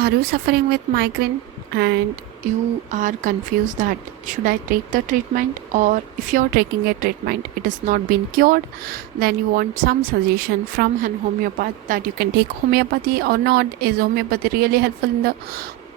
Are you suffering with migraine and you are confused that should I take the treatment, or if you're taking a treatment it has not been cured, then you want some suggestion from an homeopath that you can take homeopathy or not? Is homeopathy really helpful in the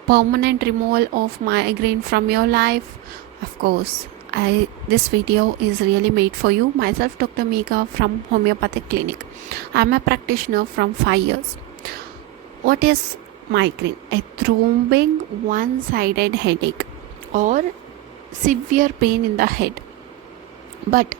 permanent removal of migraine from your life? Of course, I this video is really made for you. Myself, Dr. Mika from Homeopathic Clinic. I'm a practitioner from 5 years. What is migraine? A throbbing one sided headache or severe pain in the head. But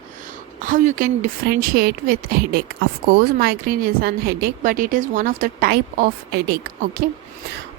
how you can differentiate with headache? Of course, migraine is an headache, but it is one of the type of headache. Okay,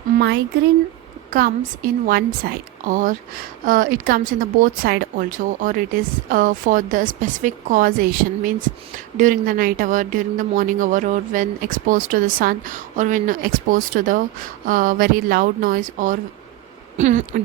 migraine comes in one side, or it comes in the both side also, or it is for the specific causation, means during the night hour, during the morning hour, or when exposed to the sun, or when exposed to the very loud noise, or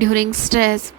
during stress,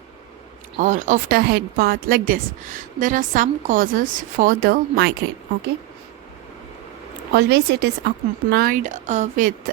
or after head bath, like this. There are some causes for the migraine. Okay, always it is accompanied with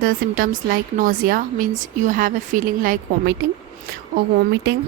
the symptoms like nausea, means you have a feeling like vomiting,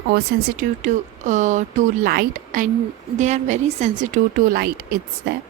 or sensitive to light, and they are very sensitive to light. It's the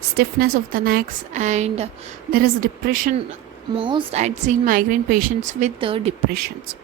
stiffness of the necks, and there is depression. Most I'd seen migraine patients with the depressions.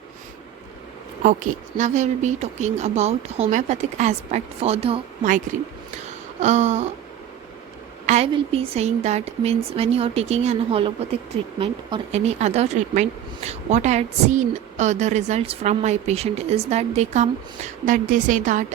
Okay, now we will be talking about homeopathic aspect for the migraine. uh, I will be saying that, means when you are taking an allopathic treatment or any other treatment, what I had seen the results from my patient is that they say that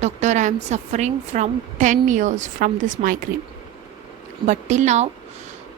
doctor, I am suffering from 10 years from this migraine, but till now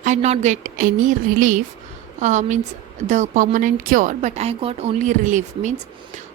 I did not get any relief, means the permanent cure, but I got only relief, means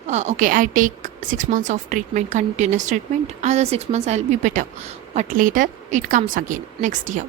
okay, I take 6 months of treatment, continuous treatment, other 6 months I'll be better, but later it comes again next year,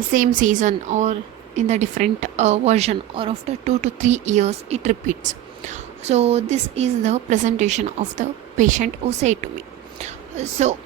same season, or in the different version, or after 2 to 3 years it repeats. So this is the presentation of the patient who said to me. So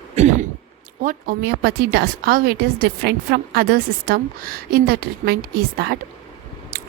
what homeopathy does, how it is different from other system in the treatment, is that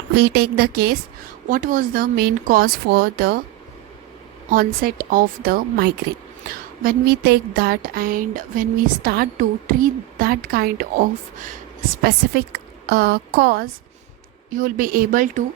we take the case, what was the main cause for the onset of the migraine. When we take that, and when we start to treat that kind of specific cause, you will be able to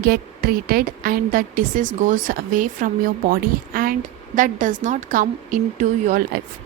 get treated, and that disease goes away from your body, and that does not come into your life.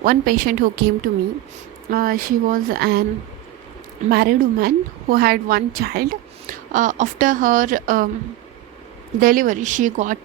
One patient who came to me, she was an married woman who had one child. After her delivery, she got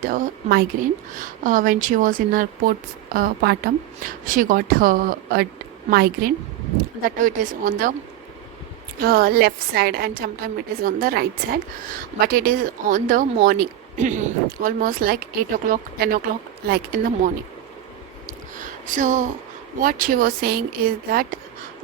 migraine. When she was in her postpartum, she got her migraine, that it is on the left side, and sometimes it is on the right side, but it is on the morning, almost like 8 o'clock, 10 o'clock, like in the morning. So what she was saying is that,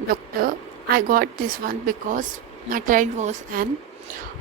doctor, I got this one because my child was an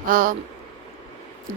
um,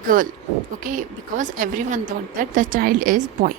girl. Okay, because everyone thought that the child is boy,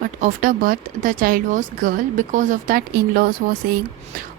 but after birth the child was girl. Because of that, in-laws were saying,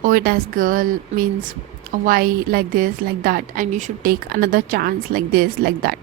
oh, it has girl, means why like this, like that, and you should take another chance, like this, like that.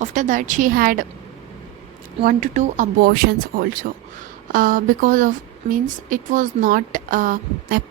After that, she had 1 to 2 abortions also, because of, means it was not a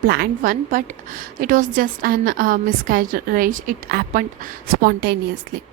planned one, but it was just an miscarriage. It happened spontaneously.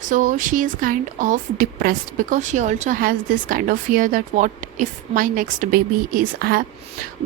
So she is kind of depressed, because she also has this kind of fear that what if my next baby is a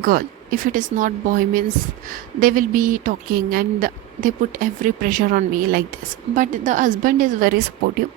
girl, if it is not boy, means they will be talking, and they put every pressure on me, like this. But the husband is very supportive.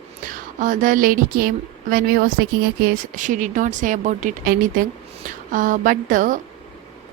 The lady came when we was taking a case, she did not say about it anything, but the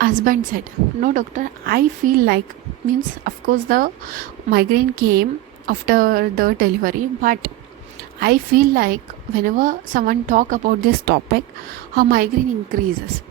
husband said, no doctor, I feel like, means of course the migraine came after the delivery, but I feel like whenever someone talk about this topic, her migraine increases.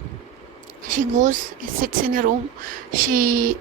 She goes, sits in a room, she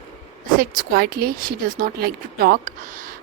sits quietly, she does not like to talk,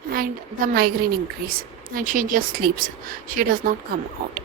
and the migraine increase, and she just sleeps, she does not come out.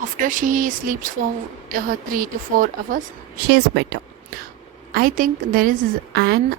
After she sleeps for 3 to 4 hours, she is better. I think there is an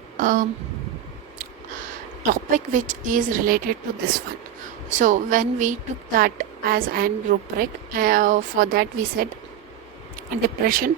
topic which is related to this one. So when we took that as an rubric, for that we said depression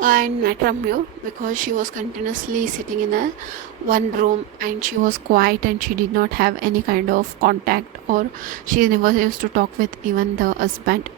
and natramure, because she was continuously sitting in a one room and she was quiet and she did not have any kind of contact, or she never used to talk with even the husband.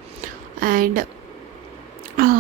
And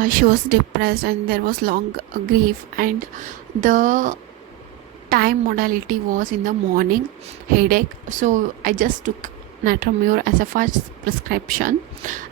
she was depressed and there was long grief, and the time modality was in the morning headache. So I just took natramure as a first prescription.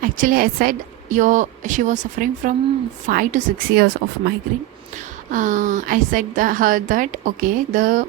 Actually I said she was suffering from 5 to 6 years of migraine. I said her that okay, the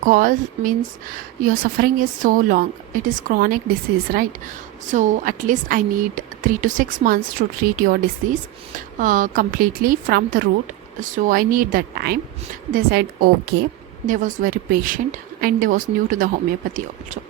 cause means your suffering is so long, it is chronic disease, right? So at least I need 3 to 6 months to treat your disease completely from the root, so I need that time. They said okay. They was very patient and they was new to the homeopathy also.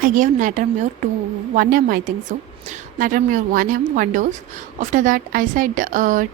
I gave natramure to 1 m, I think so. Natramure 1 m, 1 dose. After that, I said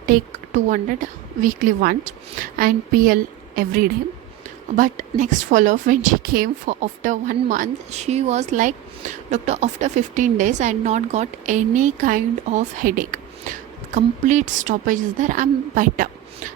take 200 weekly once and PL every day. But next follow up, when she came for after 1 month, she was like, doctor, after 15 days, I had not got any kind of headache. Complete stoppage is there. I'm better,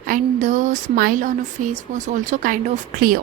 and the smile on her face was also kind of clear.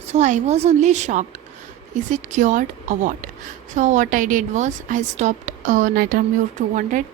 So I was only shocked, is it cured or what? So what I did was I stopped natramure 200.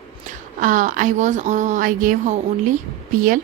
I gave her only PL.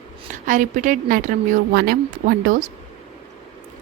I repeated natramure 1 m, 1 dose.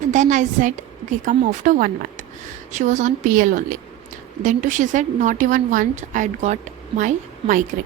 And then I said okay, come after 1 month. She was on PL only. Then too she said not even once I had got my migraine.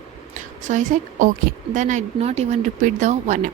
So I said okay. Then I did not even repeat the 1 m.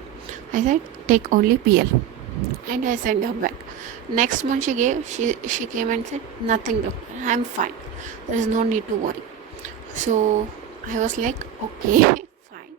I said take only PL, and I sent her back. Next month she came and said nothing doctor, I'm fine, there is no need to worry. So I was like okay fine.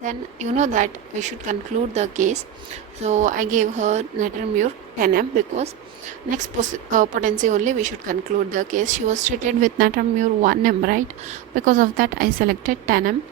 Then you know that we should conclude the case. So I gave her natramure 10 m, because next potency only we should conclude the case. She was treated with natramure 1 m, right? Because of that I selected 10 m.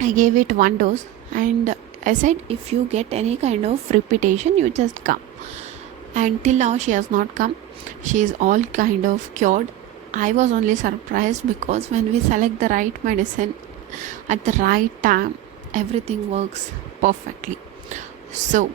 I gave it 1 dose, and I said if you get any kind of repetition you just come. And till now she has not come. She is all kind of cured. I was only surprised because when we select the right medicine at the right time, everything works perfectly. So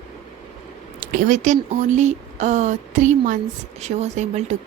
within only 3 months she was able to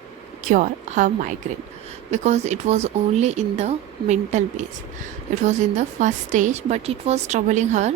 cure her migraine, because it was only in the mental base. It was in the first stage, but it was troubling her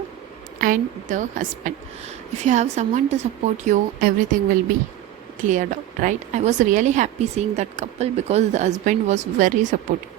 and the husband. If you have someone to support you, everything will be cleared out, right? I was really happy seeing that couple because the husband was very supportive.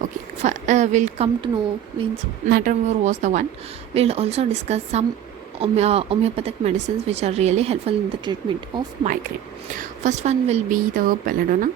Okay, we'll come to know, means natramure was the one. We'll also discuss some homeopathic medicines which are really helpful in the treatment of migraine. First one will be the belladonna,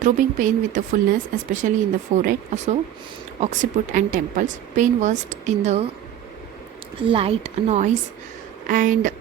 throbbing pain with the fullness, especially in the forehead, also occiput and temples. Pain worst in the light noise and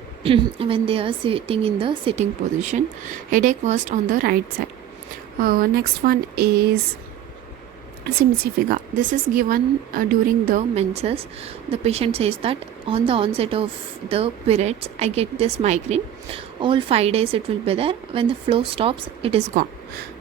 when they are sitting in the sitting position. Headache worst on the right side. Next one is simicifica. This is given during the menses. The patient says that on the onset of the periods I get this migraine, all 5 days it will be there, when the flow stops it is gone.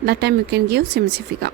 That time you can give simicifica.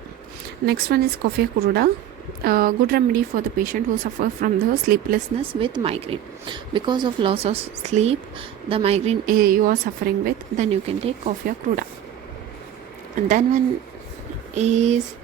Next one is coffea cruda. Good remedy for the patient who suffer from the sleeplessness with migraine. Because of loss of sleep, the migraine you are suffering with, then you can take coffea cruda. And then one is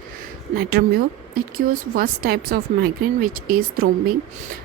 natramure. It cures worst types of migraine, which is throbbing,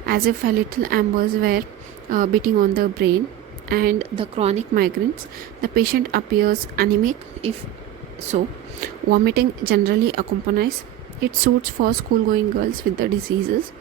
as if a little embers were beating on the brain, and the chronic migraines. The patient appears anemic, if so. Vomiting generally accompanies. It suits for school-going girls with the diseases,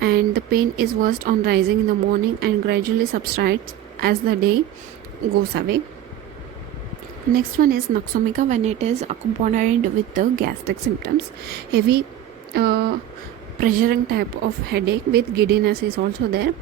and the pain is worst on rising in the morning and gradually subsides as the day goes away. Next one is noxomica, when it is accompanied with the gastric symptoms. Heavy pressuring type of headache with giddiness is also there,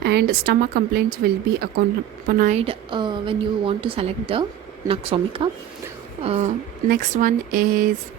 and stomach complaints will be accompanied when you want to select the noxomica. Next one is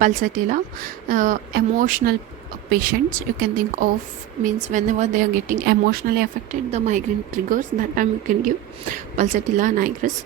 pulsatilla. Emotional patients you can think of, means whenever they are getting emotionally affected, the migraine triggers, that time you can give pulsatilla nigris.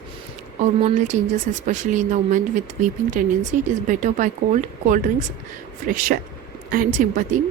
hormonal changes, especially in the women with weeping tendency. It is better by cold drinks, fresh air, and sympathy.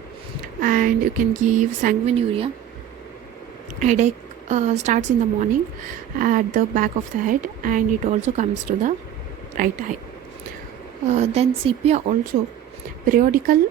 And you can give sanguinuria. Headache starts in the morning at the back of the head, and it also comes to the right eye. Then sepia also, periodical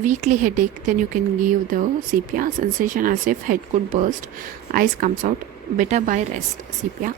weekly headache, then you can give the sepia. Sensation as if head could burst, eyes comes out, better by rest, sepia.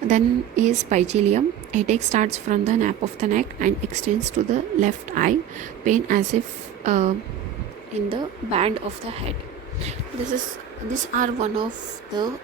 Then is pygelium. Headache starts from the nape of the neck and extends to the left eye. Pain as if in the band of the head. These are one of the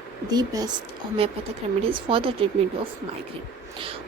best homeopathic remedies for the treatment of migraine.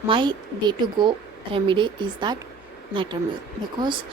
My day-to-go remedy is that natramur, because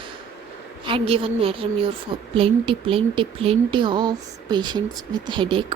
I had given natramur for plenty of patients with headache.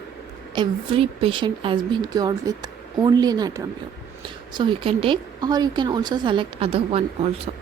Every patient has been cured with only natramur. So you can take, or you can also select other one also.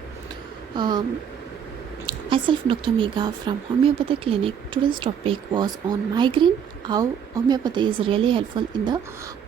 Myself, Dr. Megha from Homeopathy Clinic. Today's topic was on migraine, how homeopathy is really helpful in the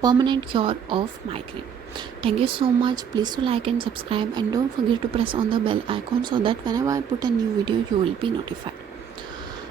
permanent cure of migraine. Thank you so much. Please do like and subscribe, and don't forget to press on the bell icon so that whenever I put a new video, you will be notified.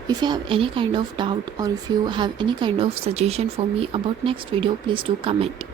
If you have any kind of doubt, or if you have any kind of suggestion for me about next video, please do comment.